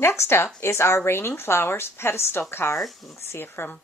Next up is our Raining Flowers pedestal card. You can see it from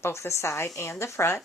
both the side and the front.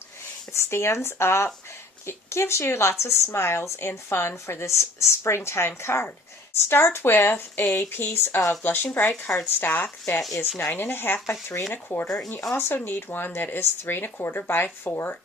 It stands up. It gives you lots of smiles and fun for this springtime card. Start with a piece of Blushing Bride cardstock that is 9.5 by 3 1/4, and you also need one that is 3 1/4 by 4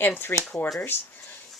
3/4.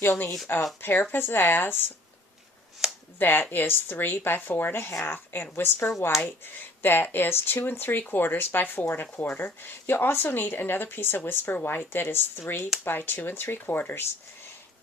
You'll need a pear pizzazz that is 3 by 4 1/2, and Whisper White that is 2 3/4 by 4 1/4. You'll also need another piece of Whisper White that is 3 by 2 3/4,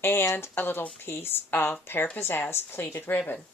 and a little piece of pear pizzazz pleated ribbon.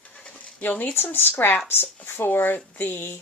You'll need some scraps for the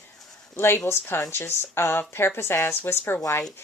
labels punches of pear pizzazz, Whisper White,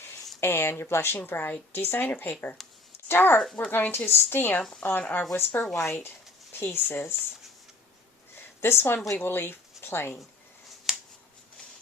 and your Blushing Bride designer paper. Start, we're going to stamp on our Whisper White pieces. This one we will leave plain.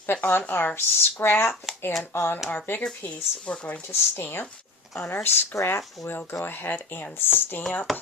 But on our scrap and on our bigger piece, we're going to stamp. On our scrap, we'll go ahead and stamp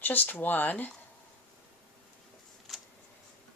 just one.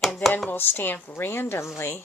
And then we'll stamp randomly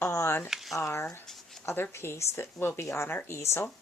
on our other piece that will be on our easel.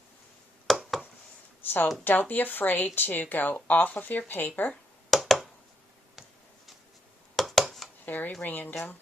So don't be afraid to go off of your paper. Very random.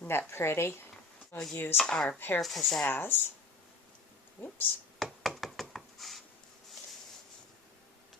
Isn't that pretty? We'll use our pear pizzazz. Oops.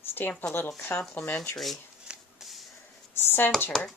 Stamp a little complimentary center.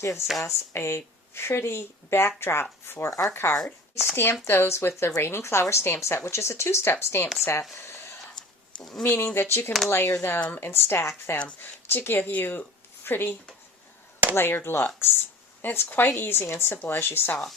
Gives us a pretty backdrop for our card. We stamp those with the Raining Flower stamp set, which is a two-step stamp set, meaning that you can layer them and stack them to give you pretty layered looks. And it's quite easy and simple, as you saw.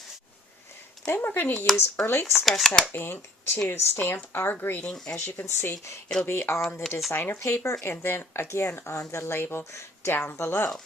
Then we're going to use Early Espresso ink to stamp our greeting. As you can see, it'll be on the designer paper and then again on the label down below.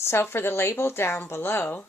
So for the label down below,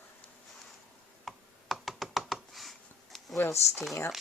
we'll stamp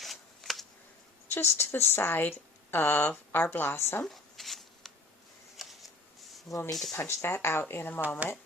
just to the side of our blossom. We'll need to punch that out in a moment.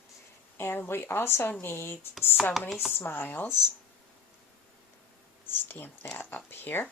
And we also need So Many Smiles. Stamp that up here.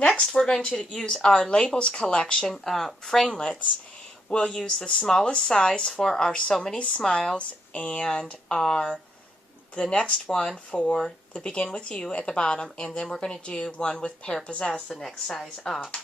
Next, we're going to use our Labels Collection framelits. We'll use the smallest size for our So Many Smiles and the next one for the Begin With You at the bottom, and then we're going to do one with Pear Pizzazz the next size up.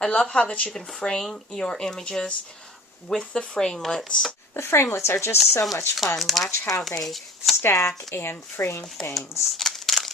I love how that you can frame your images with the framelits. The framelits are just so much fun. Watch how they stack and frame things.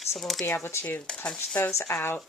So we'll be able to punch those out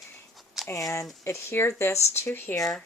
and adhere this to here.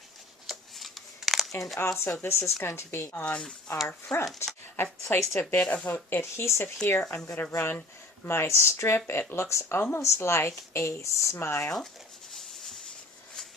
And also this is going to be on our front. I've placed a bit of adhesive here. I'm going to run my strip. It looks almost like a smile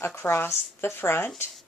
across the front.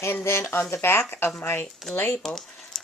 And then on the back of my label,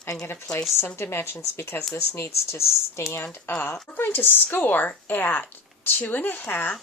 I'm going to place some dimensions because this needs to stand up. We're going to score at 2.5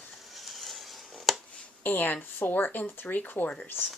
and 4 3/4.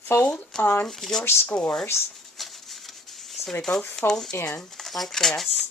Fold on your scores so they both fold in like this.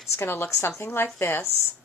It's going to look something like this.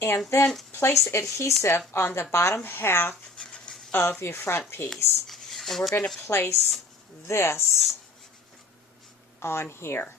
And then place adhesive on the bottom half of your front piece. And we're going to place this on here.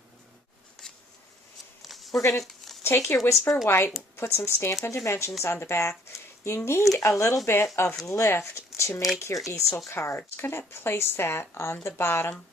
We're going to take your Whisper White, put some Stampin' Dimensions on the back. You need a little bit of lift to make your easel card. I'm going to place that on the bottom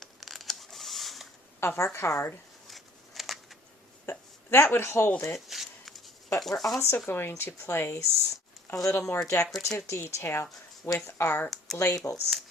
of our card. That would hold it, but we're also going to place a little more decorative detail with our labels.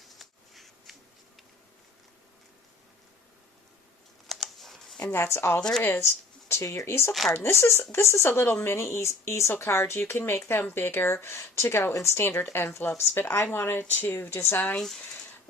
And that's all there is to your easel card. And this is a little mini easel card. You can make them bigger to go in standard envelopes, but I wanted to design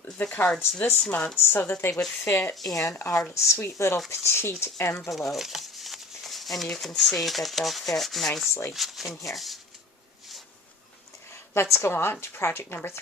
the cards this month so that they would fit in our sweet little petite envelope. And you can see that they'll fit nicely in here. Let's go on to project number 3.